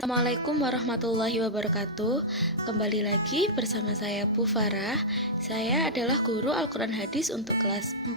Assalamualaikum warahmatullahi wabarakatuh. Kembali lagi bersama saya Bu Farah. Saya adalah guru Al-Quran Hadis untuk kelas 4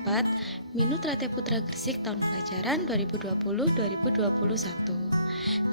Minu Trate Putra Gresik tahun pelajaran 2020-2021.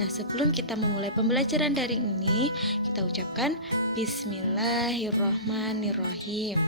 Nah, sebelum kita memulai pembelajaran daring ini, kita ucapkan Bismillahirrohmanirrohim.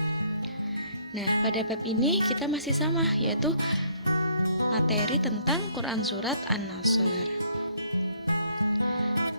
Nah, pada bab ini kita masih sama, yaitu materi tentang Quran Surat An-Nasr.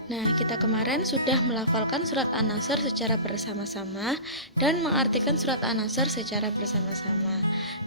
Nah, kita kemarin sudah melafalkan surat An-Nasr secara bersama-sama dan mengartikan surat An-Nasr secara bersama-sama.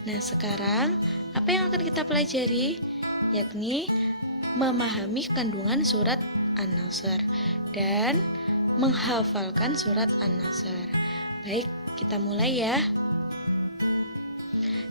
Nah, sekarang apa yang akan kita pelajari? Yakni memahami kandungan surat An-Nasr dan menghafalkan surat An-Nasr. Baik, kita mulai ya.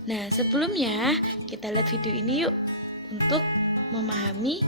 Nah, sebelumnya kita lihat video ini yuk untuk memahami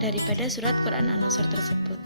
daripada surat Quran An-Nasr tersebut.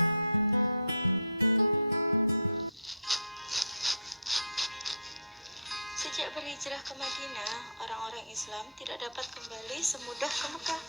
Sejak berhijrah ke Madinah, orang-orang Islam tidak dapat kembali semudah ke Mekah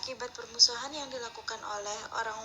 akibat permusuhan yang dilakukan oleh orang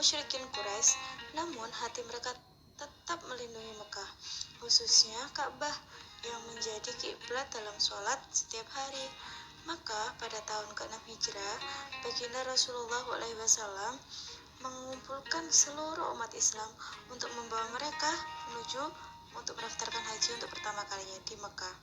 musyrikin Quraisy. Namun hati mereka tetap melindungi Mekah, khususnya Ka'bah yang menjadi kiblat dalam sholat setiap hari. Maka pada tahun ke-6 Hijrah, baginda Rasulullah SAW mengumpulkan seluruh umat Islam untuk membawa mereka menuju untuk mendaftarkan haji untuk pertama kalinya di Mekah.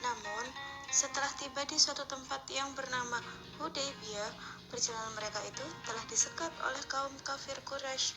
Namun, setelah tiba di suatu tempat yang bernama Hudaybiyah, perjalanan mereka itu telah disekat oleh kaum kafir Quraisy.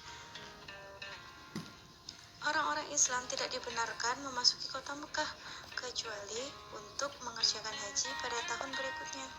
Orang-orang Islam tidak dibenarkan memasuki kota Mekah kecuali untuk mengerjakan haji pada tahun berikutnya,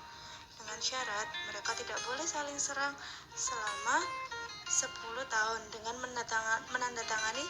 dengan syarat mereka tidak boleh saling serang selama 10 tahun dengan menandatangani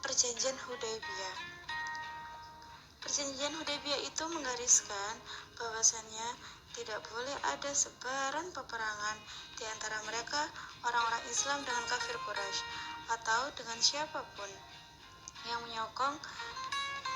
perjanjian Hudaybiyah. Perjanjian Hudaybiyah itu menggariskan bahwasannya tidak boleh ada sebaran peperangan di antara mereka orang-orang Islam dengan kafir Quraisy atau dengan siapapun yang menyokong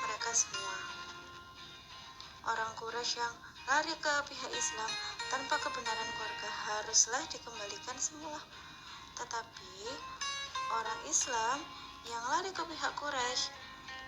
mereka semua. Orang Quraisy yang lari ke pihak Islam tanpa kebenaran keluarga haruslah dikembalikan semula. Tetapi orang Islam yang lari ke pihak Quraisy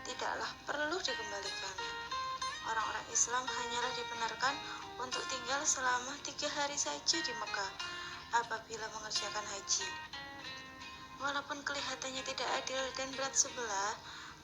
tidaklah perlu dikembalikan. Orang-orang Islam hanyalah dibenarkan untuk tinggal selama 3 hari saja di Mekah apabila mengerjakan haji. Walaupun kelihatannya tidak adil dan berat sebelah,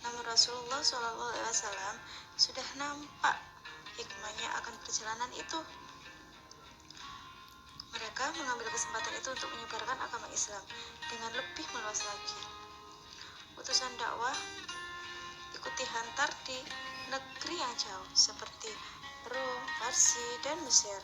namun Rasulullah SAW sudah nampak hikmahnya akan perjalanan itu. Mereka mengambil kesempatan itu untuk menyebarkan agama Islam dengan lebih meluas lagi. Utusan dakwah ikut dihantar di negeri yang jauh seperti Rom, Parsi, dan Mesir.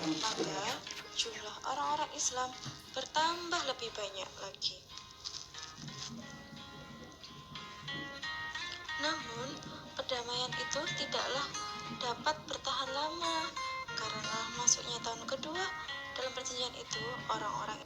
Maka jumlah orang-orang Islam bertambah lebih banyak lagi. Namun, perdamaian itu tidaklah dapat bertahan lama karena masuknya tahun kedua. Dalam perjanjian itu, orang-orang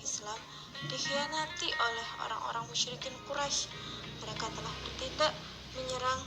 Islam dikhianati oleh orang-orang musyrikin Quraisy. Mereka telah bertindak menyerang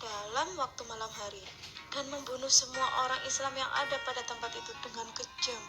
dalam waktu malam hari dan membunuh semua orang Islam yang ada pada tempat itu dengan kejam.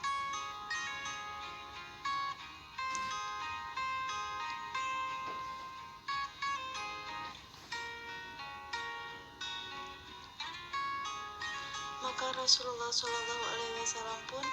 Maka Rasulullah SAW pun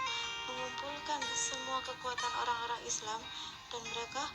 mengumpulkan semua kekuatan orang-orang Islam dan mereka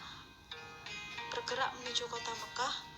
bergerak menuju kota Mekah.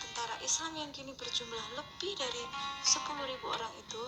Tentara Islam yang kini berjumlah lebih dari 10.000 orang itu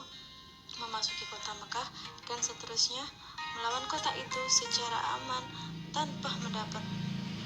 memasuki kota Mekah dan seterusnya melawan kota itu secara aman tanpa mendapat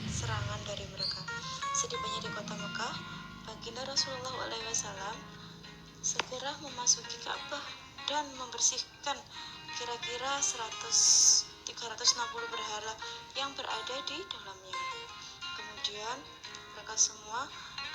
serangan dari mereka. Setibanya di kota Mekah, baginda Rasulullah SAW segera memasuki Ka'bah dan membersihkan kira-kira 360 berhala yang berada di dalamnya. Kemudian mereka semua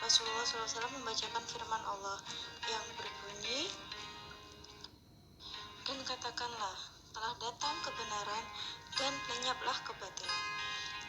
Rasulullah SAW membacakan firman Allah yang berbunyi, dan katakanlah, telah datang kebenaran dan lenyaplah kebatilan.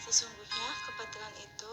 Sesungguhnya kebatilan itu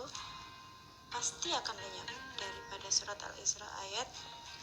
pasti akan lenyap. Daripada surat Al-Isra ayat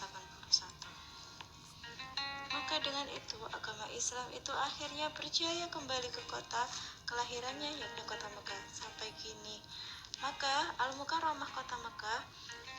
81. Maka dengan itu agama Islam itu akhirnya berjaya kembali ke kota kelahirannya, yakni kota Mekah. Al-Mukarramah, kota Mekah,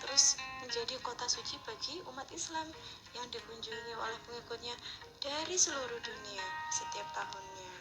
terus menjadi kota suci bagi umat Islam yang dikunjungi oleh pengikutnya dari seluruh dunia setiap tahunnya.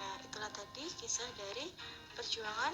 Nah, itulah tadi kisah dari perjuangan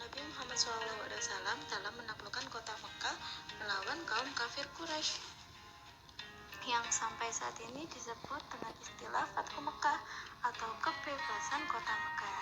Nabi Muhammad SAW dalam menaklukkan kota Mekah melawan kaum kafir Quraisy, yang sampai saat ini disebut dengan istilah Fathu Mekah atau kebebasan kota Mekah.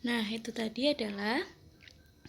Nah, itu tadi adalah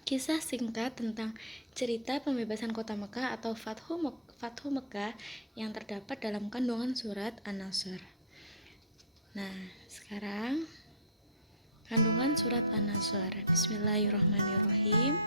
kisah singkat tentang cerita pembebasan kota Mekah atau Fathu Mekah yang terdapat dalam kandungan surat An-Nasr. Nah, sekarang kandungan surat An-Nasr. Bismillahirrahmanirrahim.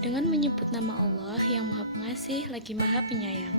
Dengan menyebut nama Allah yang Maha Pengasih lagi Maha Penyayang.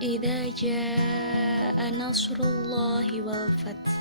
Idza jaa nasrullahi wal fath.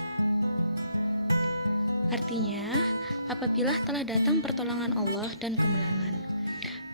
Artinya, apabila telah datang pertolongan Allah dan kemenangan.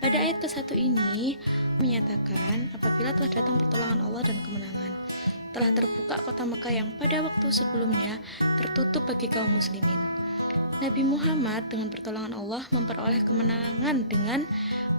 Pada ayat ke-1 ini menyatakan apabila telah datang pertolongan Allah dan kemenangan, telah terbuka kota Mekah yang pada waktu sebelumnya tertutup bagi kaum muslimin. Nabi Muhammad dengan pertolongan Allah memperoleh kemenangan dengan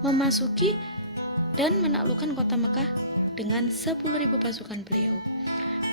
memasuki dan menaklukkan kota Mekah dengan 10.000 pasukan beliau.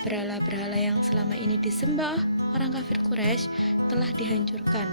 Berhala-berhala yang selama ini disembah orang kafir Quraisy telah dihancurkan.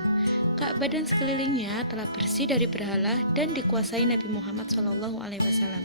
Ka'bah dan sekelilingnya telah bersih dari berhala dan dikuasai Nabi Muhammad SAW.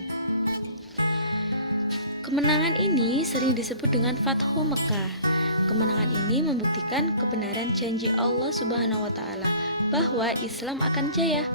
Kemenangan ini sering disebut dengan Fathu Mekah. Kemenangan ini membuktikan kebenaran janji Allah Subhanahu wa taala bahwa Islam akan jaya.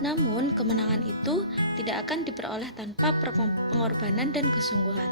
Namun, kemenangan itu tidak akan diperoleh tanpa pengorbanan dan kesungguhan.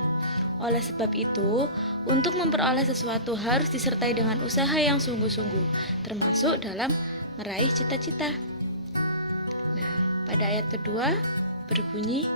Oleh sebab itu, untuk memperoleh sesuatu harus disertai dengan usaha yang sungguh-sungguh, termasuk dalam meraih cita-cita. Nah, pada ayat kedua berbunyi,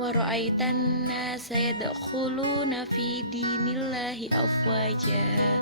wa ra'aitan nasa yadkhuluna fi dinillahi afwaja.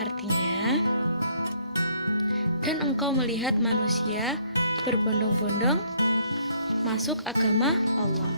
Artinya, dan engkau melihat manusia berbondong-bondong masuk agama Allah.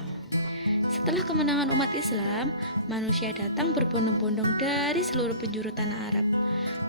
Setelah kemenangan umat Islam, manusia datang berbondong-bondong dari seluruh penjuru tanah Arab.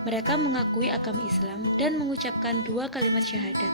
Mereka mengakui agama Islam dan mengucapkan 2 kalimat syahadat.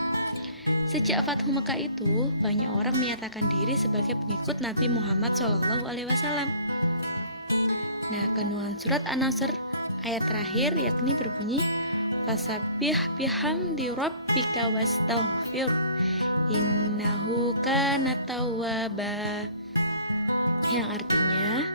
Sejak Fathu Mekah itu, banyak orang menyatakan diri sebagai pengikut Nabi Muhammad SAW. Nah, kandungan surat An-Nasr ayat terakhir yakni berbunyi, fasabbih bihamdi rabbika wastaghfir innahu kana tawwaba, yang artinya,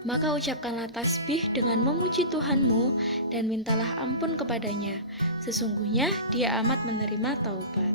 maka ucapkanlah tasbih dengan memuji Tuhanmu dan mintalah ampun kepadanya, sesungguhnya dia amat menerima taubat.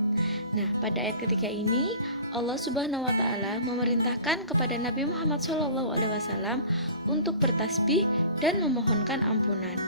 Nah, pada ayat ketiga ini Allah Subhanahu wa taala memerintahkan kepada Nabi Muhammad SAW untuk bertasbih dan memohonkan ampunan.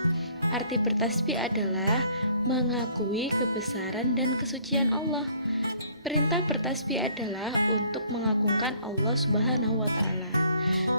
Arti bertasbih adalah mengakui kebesaran dan kesucian Allah. Perintah bertasbih adalah untuk mengagungkan Allah Subhanahu wa taala.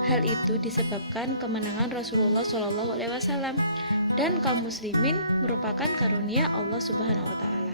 Hal itu disebabkan kemenangan Rasulullah SAW dan kaum muslimin merupakan karunia Allah Subhanahu wa taala.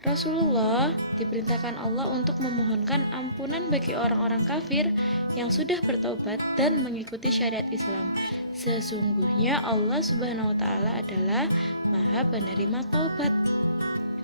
Rasulullah diperintahkan Allah untuk memohonkan ampunan bagi orang-orang kafir yang sudah bertaubat dan mengikuti syariat Islam. Sesungguhnya Allah Subhanahu wa taala adalah Maha penerima taubat.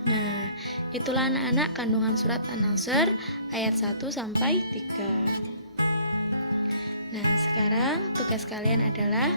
Nah, itulah anak-anak kandungan surat An-Nasr ayat 1 sampai 3. Nah, sekarang tugas kalian adalah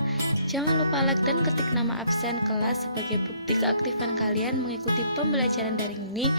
jangan lupa like dan ketik nama absen kelas sebagai bukti keaktifan kalian mengikuti pembelajaran daring ini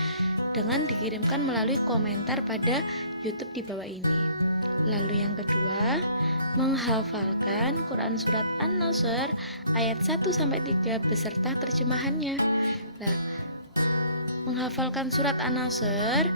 dengan dikirimkan melalui komentar pada YouTube di bawah ini. Lalu yang kedua, menghafalkan Quran surat An-Nasr ayat 1 sampai 3 beserta terjemahannya. Nah, menghafalkan surat An-Nasr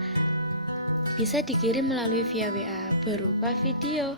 bisa dikirim melalui via WA berupa video.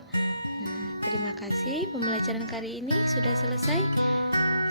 Nah, terima kasih, pembelajaran kali ini sudah selesai.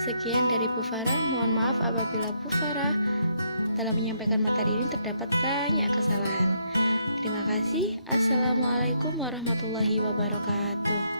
Sekian dari Bu Farah, mohon maaf apabila Bu Farah dalam menyampaikan materi ini terdapat banyak kesalahan. Terima kasih. Assalamualaikum warahmatullahi wabarakatuh.